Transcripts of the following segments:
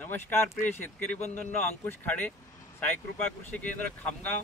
नमस्कार प्रिय शेतकरी बंधूंनो, अंकुश खाडे, साईकृपा कृषी केंद्र खामगाव,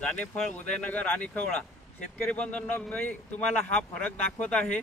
जानेफळ, उदयनगर आणि खवळा. शेतकरी बंधूंनो, मी तुम्हाला हा फरक दाखवत आहे.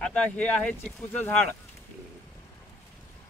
आता हे आहे चिक्कूचं झाड.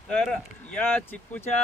तर या चिक्कूच्या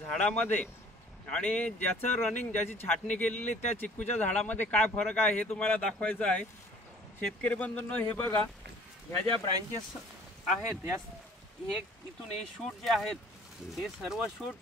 झाडामध्ये आणि ज्याचं रनिंग, ज्याची छाटणी केलेली त्या चिक्कूच्या झाडामध्ये काय फरक आहे हे तुम्हाला दाखवायचं आहे. शेतकरी बंधूंनो, हे बघा, ह्या ज्या ब्रँचेस आहेत, या हे इथून हे शूट जे आहेत, हे सर्व शूट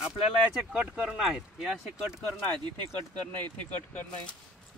आपल्याला याचे कट करणं आहेत. हे असे कट करणं आहेत, इथे कट करणं, इथे कट करणं.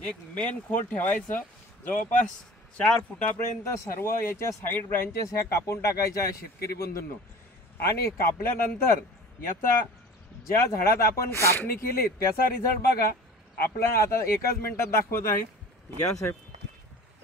एक मेन खोड ठेवायचं, जवळपास 4 फुटापर्यंत सर्व याच्या साईड ब्रँचेस ह्या कापून टाकायच्या आहे शेतकरी बंधूंनो. आणि कापल्यानंतर याचा ज्या झाडात आपण कापणी केली त्याचा रिझल्ट बघा. आपला आता एकाच मिनिटात दाखवत आहे. या साहेब,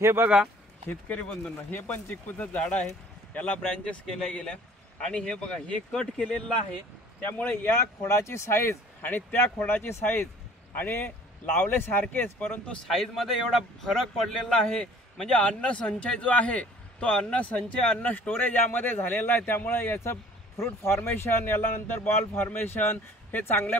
हे बघा शेतकरी बंधूंनो, हे पण चिक्कूचं झाड आहे, याला ब्रँचेस केल्या गेल्या. आणि हे बघा, हे कट केलेलं आहे. त्यामुळे या खोडाची साईज आणि त्या खोडाची साईज आणि लावले सारखेच, परंतु साईजमध्ये एवढा फरक पडलेला आहे. म्हणजे अन्न संचय जो आहे तो अन्न संचय, अन्न स्टोरेज यामध्ये झालेला आहे. त्यामुळे याचं फ्रूट फॉर्मेशन, याला नंतर बॉल फॉर्मेशन हे चांगल्या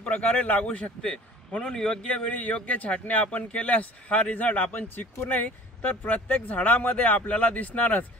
प्रकारे लागू शकते. म्हणून योग्य वेळी योग्य छाटणी आपण केल्यास हा रिझल्ट आपण चिक्कू नाही तर प्रत्येक झाडामध्ये आपल्याला दिसणारच.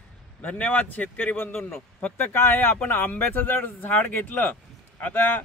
धन्यवाद शेतकरी बंधूंनो. फक्त काय आहे, आपण आंब्याचं जर झाड घेतलं, आता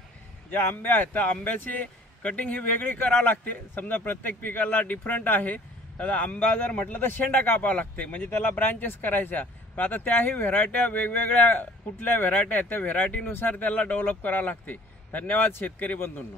जे आंबे आहेत तर आंब्याची कटिंग ही वेगळी करावी लागते. समजा प्रत्येक पिकाला डिफरंट आहे. तर आंबा जर म्हटलं तर शेंडा कापावा लागते, म्हणजे त्याला ब्रँचेस करायच्या. पण आता त्याही व्हेरायट्या वेगवेगळ्या कुठल्या व्हेरायट्या आहेत त्या व्हेरायटीनुसार त्याला डेव्हलप करावं लागते. धन्यवाद शेतकरी बंधूंनो.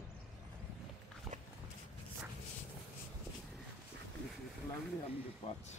लावली आंबे 5.